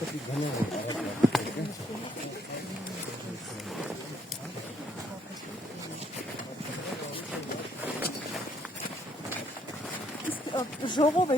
Ժողովը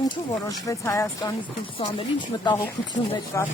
ինչու որոշվեց Հայաստանից դուրս անել, ինչ մտահոգություններ կար,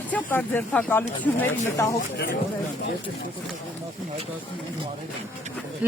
արդյոք կար ձերբակալությունների մտահոգություններ։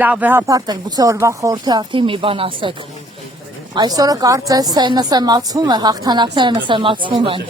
Լավ է, հապարտ եք, գուցե օրվա խորհրդի արդի մի բան ասեք։ Այսօրը կարծես նսեմացվում է, հաղթանակները նսեմացվում են։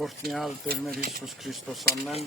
Օրհնյալ Տեր մեր Հիսուս Քրիստոս ամեն,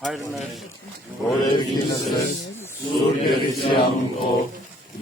Հայր մեր, որ երկինս ես, սուր Եղիսի անուն քո,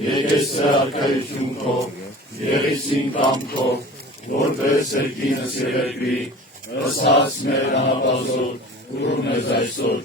եկես արքայություն քո, Եղիսին կամ քո, որպես երկինս երևի, ըսած մեր անապազոտ, ուրում ես այսօր,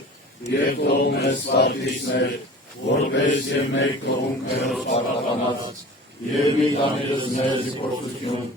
և թող մեզ պարտիցներ, որպես և մեկ թողունք մերոս պարտականած, և մի տաներս մեզ իպորտություն,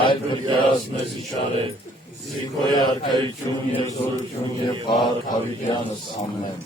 այլ բրգյաս մեզ իչար է, Զիքոյ արքայություն և զորություն և փառք հավիտյանս ամեն։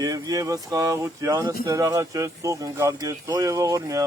Եվ ևս խաղաղությանս ներաղաչես թող ընկարգեցո և ողորմյա։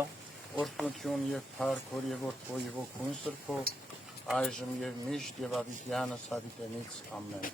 Օրհնություն և փառք Հոր և Որդու և Հոգուն Սրբով, այժմ և միշտ և հավիտյանս հավիտենից ամեն։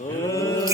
Եվ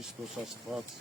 Քրիստոս Աստված,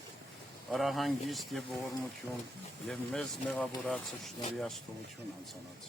արահանգիստ եւ ողորմություն եւ մեզ մեղավորացը շնորհի աստուծություն անցանած։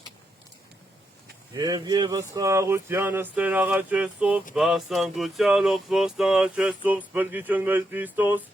Եվ ևս խաղաղությանս Տեր աղաչեսով, բասանգությալով ոստանաչեսով, սպրգիչն մեր Քրիստոս,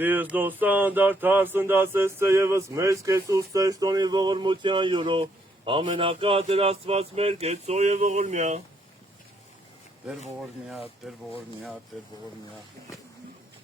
զիրզդոսան դարդար սնդասեսը ևս մեզ կեցուս ծեշտոնի ողորմության յուրո, ամենակատեր Աստված մեր կեցո եւ ողորմյա։ Տեր ողորմյա, Տեր ողորմյա, Տեր ողորմյա,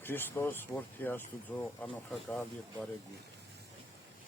Քրիստոս որդի Աստուծո անօխակալ եւ բարեգույն։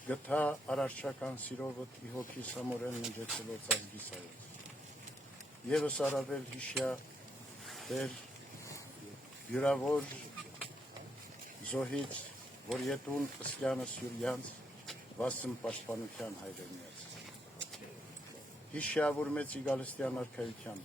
Գթա արարչական սիրովդ ի հոգի սամորեն նջեցելով ազգիսայով։ Եվս արավել հիշյա Տեր յուրավոր զոհից, որ ետուն ըսկյանս յուրյանց վասն պաշտպանության հայրենիած։ Հիշյա, որ մեծ իգալստյան արքայության,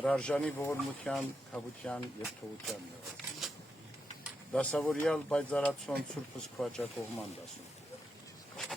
արարժանի ողորմության, քավության և թողության նեղած։ Դասավորյալ բայձարացոն ցուրպս քոաճակողման դասում։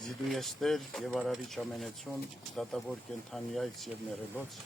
Զիդու եստեր և արարիչ ամենեցուն, դատավոր կենթանյայց և մերելոց,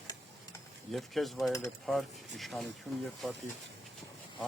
և քեզ վայել է պարկ, իշխանություն և պատիվ,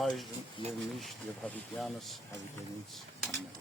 այժմ և միշտ և հավիտյանս հավիտենից ամեն։